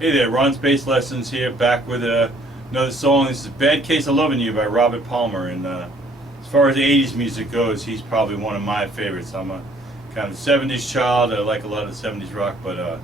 Hey there, Ron's Bass Lessons here, back with another song. This is Bad Case of Loving You by Robert Palmer. And as far as 80s music goes, he's probably one of my favorites. I'm a kind of 70s child. I like a lot of 70s rock, but I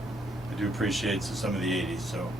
do appreciate some of the 80s. So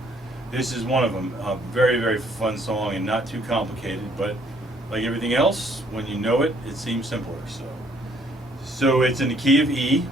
this is one of them. A very, very fun song and not too complicated, but like everything else, when you know it, it seems simpler. So it's in the key of E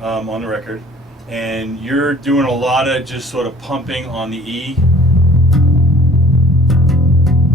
on the record. And you're doing a lot of just sort of pumping on the E.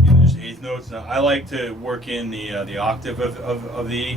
And there's eighth notes. Now I like to work in the octave of the E.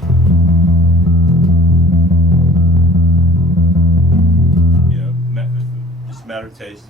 You know, just a matter of taste.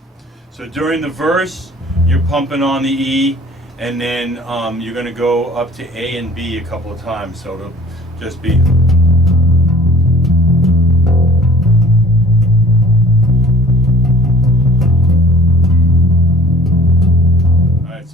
So during the verse, you're pumping on the E, and then you're going to go up to A and B a couple of times. So it'll just be.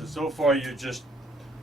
So far you're just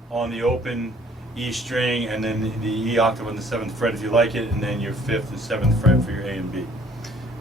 on the open E string and then the E octave on the 7th fret if you like it, and then your 5th and 7th fret for your A and B.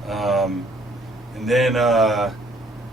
And then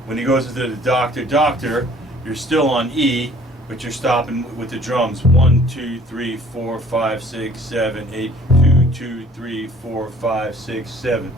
when he goes into the doctor, you're still on E, but you're stopping with the drums. 1, 2, 3, 4, 5, 6, 7, 8, 2, 2, 3, 4, 5, 6, 7.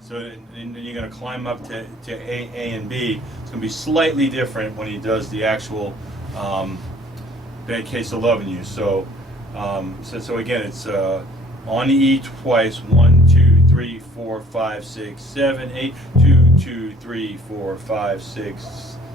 So and then you're going to climb up to A and B. It's going to be slightly different when he does the actual Bad Case of Loving You. So again, it's on the E twice. 1, 2, 3, 4, 5, 6, 7, 8. 2, 2, 3, 4, 5, 6,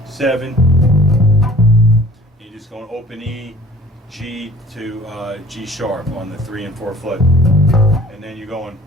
7. You're just going open E, G to G sharp on the 3 and 4 fret, and then you're going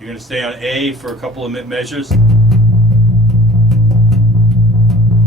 to stay on A for a couple of measures. And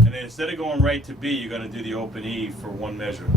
then instead of going right to B, you're going to do the open E for one measure.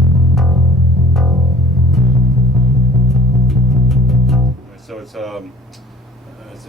So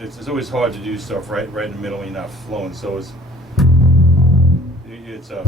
it's always hard to do stuff right in the middle when you're not flowing. So it's all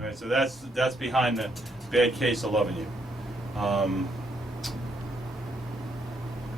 right, so that's behind the Bad Case of Loving You.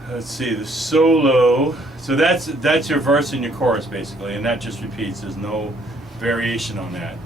Let's see, the solo. So that's your verse and your chorus basically, and that just repeats. There's no variation on that.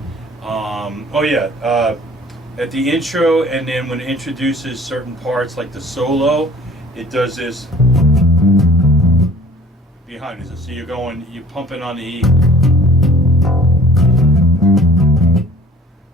At the intro, and then when it introduces certain parts like the solo, it does this behind it. So you're pumping on the E.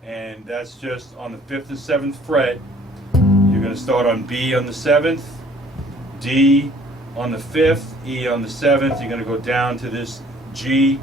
And that's just on the 5th and 7th fret. You're going to start on B on the 7th, D on the 5th, E on the 7th. You're going to go down to this G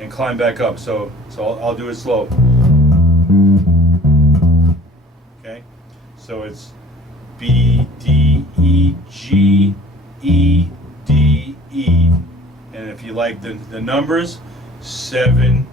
and climb back up. So I'll do it slow. Okay? So it's B, D, E, G, E, D, E. And if you like the numbers, 7,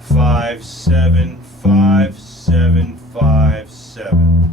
5, 7, 5, 7, 5, 7.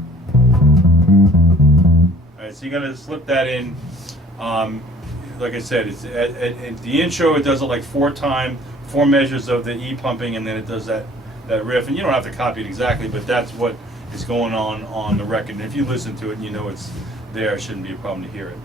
Alright, so you're going to slip that in. Like I said, it's at the intro, it does it like 4 measures of the E pumping, and then it does that riff. And you don't have to copy it exactly, but that's what is going on the record. And if you listen to it and you know it's there, it shouldn't be a problem to hear it.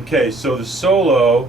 Okay, so the solo,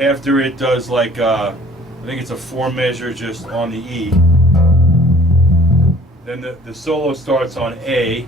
after it does like I think it's a 4 measure just on the E. Then the solo starts on A,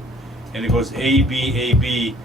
and it goes A, B, A, B,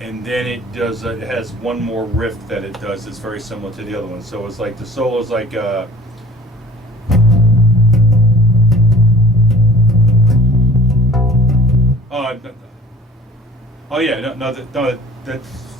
and then it does. It has one more riff that it does that's very similar to the other one. So it's like the solo is like.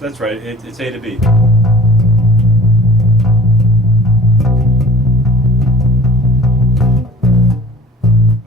That's right. It's A to B.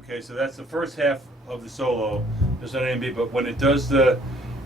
Okay, so that's the first half of the solo, just on A and B. But when it does the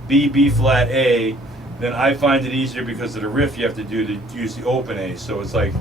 B flat A, then I find it easier because of the riff you have to do to use the open A. So it's like.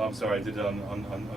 I'm sorry, I did it on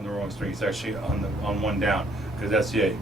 the wrong string. It's actually on one down, because that's the A.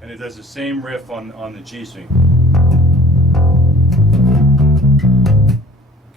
And it does the same riff on the G string.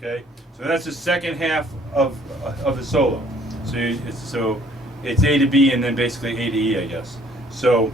Okay, so that's the second half of the solo. So it's A to B and then basically A to E, I guess. So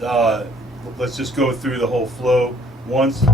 let's just go through the whole flow once.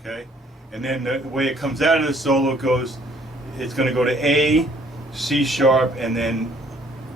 Okay, and then the way it comes out of the solo goes, it's going to go to A, C sharp, and then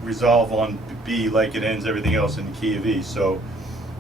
resolve on B like it ends everything else in the key of E. So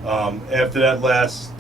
after that last,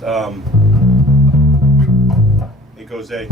it goes A,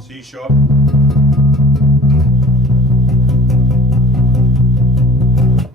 C sharp,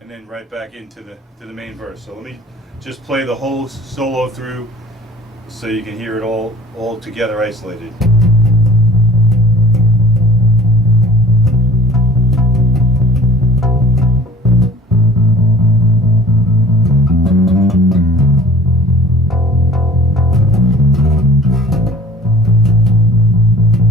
and then right back into the main verse. So let me just play the whole solo through so you can hear it all together isolated.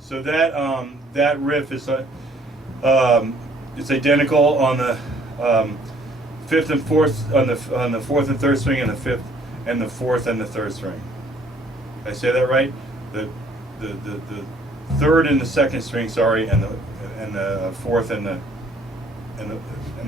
So that riff is it's identical on the fifth and fourth on the fourth and third string, and the fifth and the fourth and the third string. Did I say that right? The third and the second string, sorry, and the fourth and the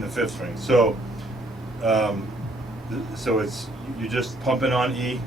fifth string. So so it's you're just pumping on E,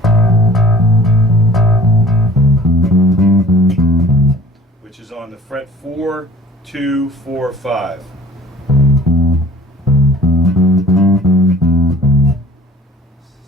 which is on the fret 4, 2, 4, 5.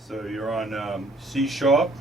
So you're on C sharp,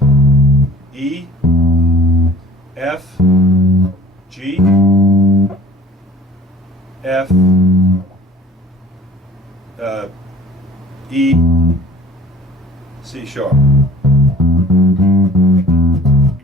E, F, G, F, E, C sharp.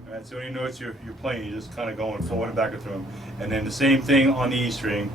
Alright, so any notes you're playing, you're just kind of going forward and back through them. And then the same thing on the E string.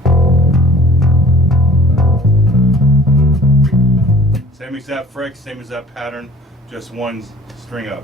Same exact fret, same exact pattern, just one string up.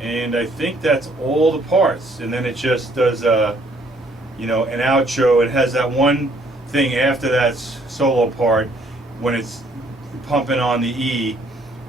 And I think that's all the parts. And then it just does an outro. It has that one thing after that solo part when it's pumping on the E,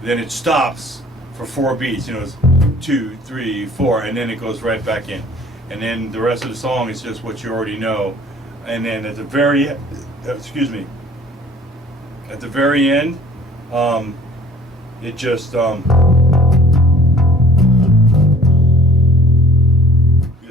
then it stops for 4 beats. It's 2, 3, 4, and then it goes right back in. And then the rest of the song is just what you already know. And then at the very, at the very end, it just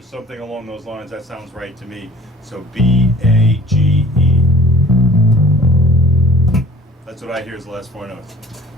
something along those lines. That sounds right to me. So B-A-G-E. That's what I hear is the last 4 notes.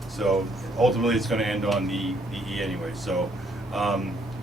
So ultimately it's going to end on the E anyway. So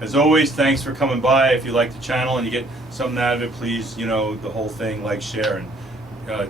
as always, thanks for coming by. If you like the channel and you get something out of it, please, the whole thing, like, share, and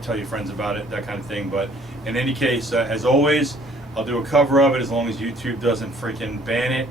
tell your friends about it, that kind of thing. But in any case, as always, I'll do a cover of it as long as YouTube doesn't freaking ban it.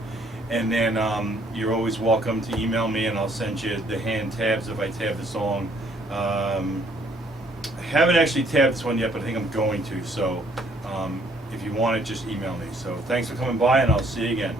And then you're always welcome to email me, and I'll send you the hand tabs if I tab the song. I haven't actually tabbed this one yet, but I think I'm going to. So if you want it, just email me. So thanks for coming by, and I'll see you again.